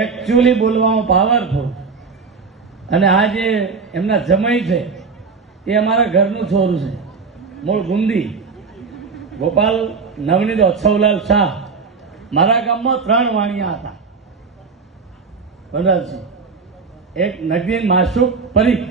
Actually બોલવામાં powerful, અને આ જે એમના જમાઈ છે એ અમારા ઘરનું છોરું છે, મૂળ ગુંદી, ગોપાલ નવનીત અચ્છવલાલ શાહ. મારા ગામમાં 3 વાણિયા હતા વનરાજસિંહ. એક નગીન માસુક પરીખ,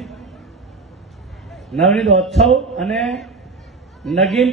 નવનીત અચ્છવ અને નગીન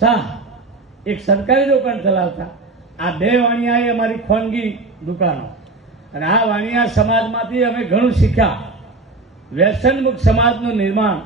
શાહ એક સરકારી દુકાન ચલાવતા. આ 2 વાણિયાએ અમારી ખાનગી દુકાનો, અને આ વાણિયા સમાજમાંથી અમે ઘણું શીખ્યા. વ્યસનમુક્ત સમાજનું નિર્માણ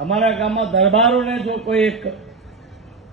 અમારા ગામમાં દરબારોને જો કોઈ એક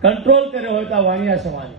કંટ્રોલ કર્યો હોય તો આ વાણિયા સમાજ.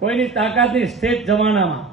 કોઈની તાકાતની સ્ટેટ જમાનામાં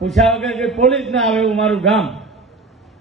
પૂછ્યા વગર કે પોલીસ ના આવે એવું મારું ગામ,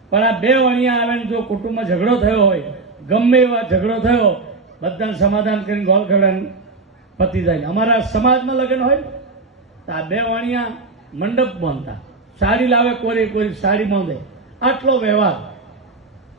પણ આ 2 વાણિયા આવે ને જો કુટુંબમાં ઝઘડો થયો હોય, ગમે એવા ઝઘડો થયો, બધાને સમાધાન કરીને ગોળ ખેડાને પતી જાય. અમારા સમાજમાં લગ્ન હોય તો આ 2 વાણિયા મંડપ બાંધતા, સાડી લાવે કોરી સાડી બાંધે, આટલો વ્યવહાર.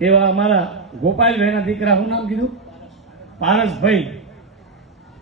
એવા અમારા ગોપાલભાઈના દીકરા, શું નામ કીધું? પારસભાઈ.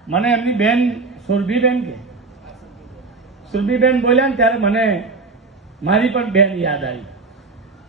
મને એમની બેન સુરભીબેન કે સુરભીબેન બોલ્યા ને ત્યારે મને મારી પણ બેન યાદ આવી.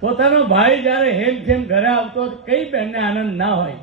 પોતાનો ભાઈ જ્યારે હેમખેમ ઘરે આવતો, કઈ બેનને આનંદ ના હોય.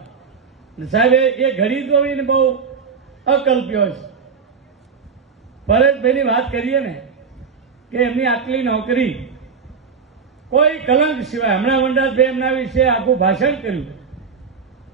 સાહેબ એ ઘડી જોઈને બહુ અકલ્પ્યો છે. પરેશભાઈની વાત કરીએ ને કે એમની આટલી નોકરી કોઈ કલંક સિવાય. હમણાં વનરાજભાઈ એમના વિશે આખું ભાષણ કર્યું,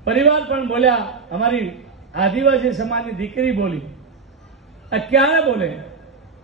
પરિવાર પણ બોલ્યા, અમારી આદિવાસી સમાજની દીકરી બોલી. આ ક્યારે બોલે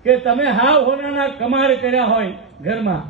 કે તમે હાવ હોનાના કમાડ કર્યા હોય ઘરમાં,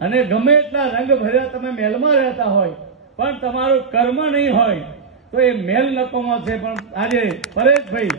અને ગમે એટલા રંગ ભર્યા તમે મહેલમાં રહેતા હોય, પણ તમારું કર્મ નહીં હોય તો એ મેલ નકોમો છે. પણ આજે પરેશભાઈ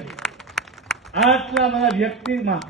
આટલા બધા વ્યક્તિમાં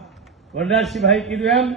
વનરાજસિંહભાઈ કીધું એમ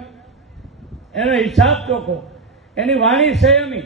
એનો હિસાબ ચોખ્ખો, એની વાણી સંયમી.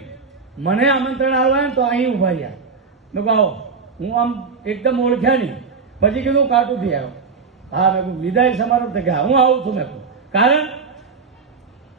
મને આમંત્રણ આવ્યા ને તો અહીં ઉભા રહ્યા, મેં કહું આવો. હું આમ એકદમ ઓળખ્યા નહીં, પછી કીધું કાટુથી આવ્યો. હા, મેં કહું વિદાય સમારોહ થઈ ગયા, હું આવું છું. મેં કહું કારણ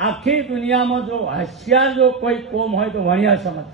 આખી દુનિયામાં જો હોશિયાર જો કોઈ કોમ હોય તો વણિયા સમાજ.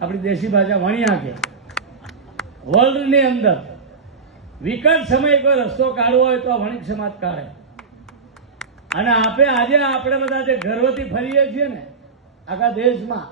આપણી દેશી ભાષા વણિયા કે. વર્લ્ડની અંદર વિકટ સમય કોઈ રસ્તો કાઢવો હોય તો વણિક સમાજ કાઢે. અને આજે આપણે બધા જે ગર્વથી ફરીએ છીએ ને આખા દેશમાં,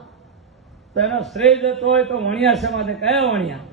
તો એનો શ્રેય જતો હોય તો વણિયા સમાજને. કયા વણિયા?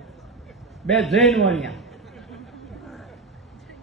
2 જૈન વણિયા,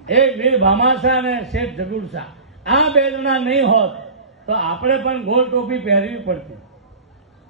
એક વીર ભામાસા અને શેઠ જગુરસા. આ 2 જણા નહીં હોત તો આપણે પણ ગોળ ટોપી પહેરવી પડતી.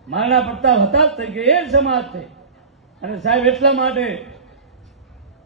મહારાણા પ્રતાપ હતા જ થઈ કે એ સમાજ છે. અને સાહેબ એટલા માટે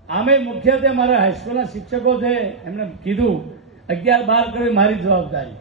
આમે મુખ્યત્વે મારા હાઈસ્કૂલના શિક્ષકો છે, એમને કીધું 11-12 કરવી મારી જવાબદારી.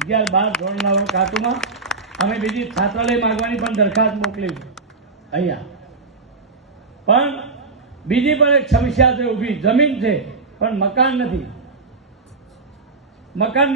11-12 ધોરણના કાટુમાં અમે બીજી છાત્રાલય માંગવાની પણ દરખાસ્ત મોકલી અહીંયા. પણ બીજી પણ એક સમસ્યા છે ઊભી. જમીન છે પણ મકાન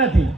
નથી.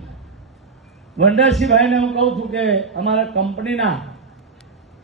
વનરાજસિંહભાઈને હું કહું છું કે અમારા કંપનીના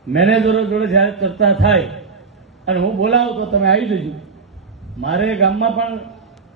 મેનેજરો જોડે જ્યારે ચર્ચા થાય અને હું બોલાવું તો તમે આવી જજો. મારે ગામમાં પણ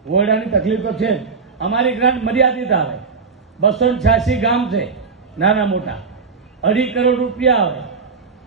ઓરડાની તકલીફ તો છે. અમારી ગ્રાન્ટ મર્યાદિત આવે. 286 ગામ છે નાના મોટા, 2.5 કરોડ રૂપિયા આવે.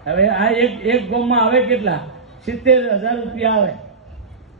હવે આ એક ગામમાં આવે કેટલા? 70,000 રૂપિયા આવે.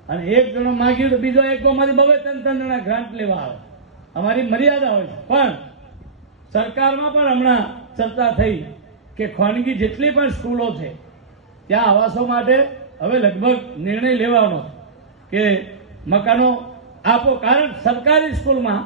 અને એક જણો માગ્યું તો બીજો એક ગામમાંથી 2-3 જણા ગ્રાન્ટ લેવા આવે. અમારી મર્યાદા હોય છે. પણ સરકારમાં પણ હમણાં ચર્ચા થઈ કે ખાનગી જેટલી પણ સ્કૂલો છે ત્યાં આવાસો માટે હવે લગભગ નિર્ણય લેવાનો કે મકાનો આપો. કારણ સરકારી સ્કૂલમાં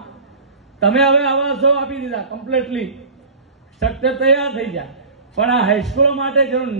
તમે હવે આવાસો આપી દીધા, કમ્પ્લીટલી સ્ટ્રક્ચર તૈયાર થઈ જાય. પણ આ હાઈસ્કૂલો માટે જેનું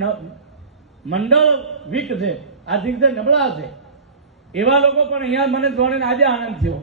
મંડળ વીક છે, આર્થિક રીતે નબળા છે, એવા લોકો પણ અહીંયા મને જોડીને આજે આનંદ થયો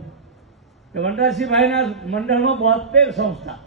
કે વનરાજસિંહભાઈના મંડળમાં 72 સંસ્થા.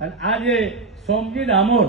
અને આજે સોમજી ડામોર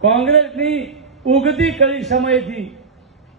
કોંગ્રેસની ઉગતી કડી સમયથી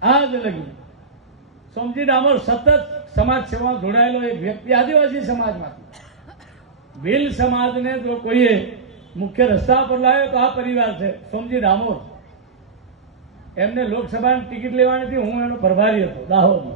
આજ લગી સોમજી ડામોર સતત સમાજ સેવા જોડાયેલો એક વ્યક્તિ, આદિવાસી સમાજમાંથી. ભીલ સમાજને જો કોઈએ મુખ્ય રસ્તા પર લાવ્યો તો આ પરિવાર છે, સોમજી ડામોર. એમને લોકસભાની ટિકિટ લેવાની હતી, હું એનો પ્રભારી હતો દાહોદનો,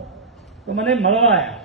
તો મને મળવા આવ્યા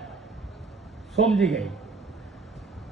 સોમજી ગઈ.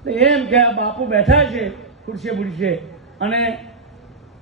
તો એમ કે આ બાપુ બેઠા છે ખુરશીએ બુરશીએ અને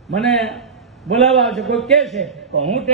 મને બોલાવવા આવશે, કોઈ કે છે તો હું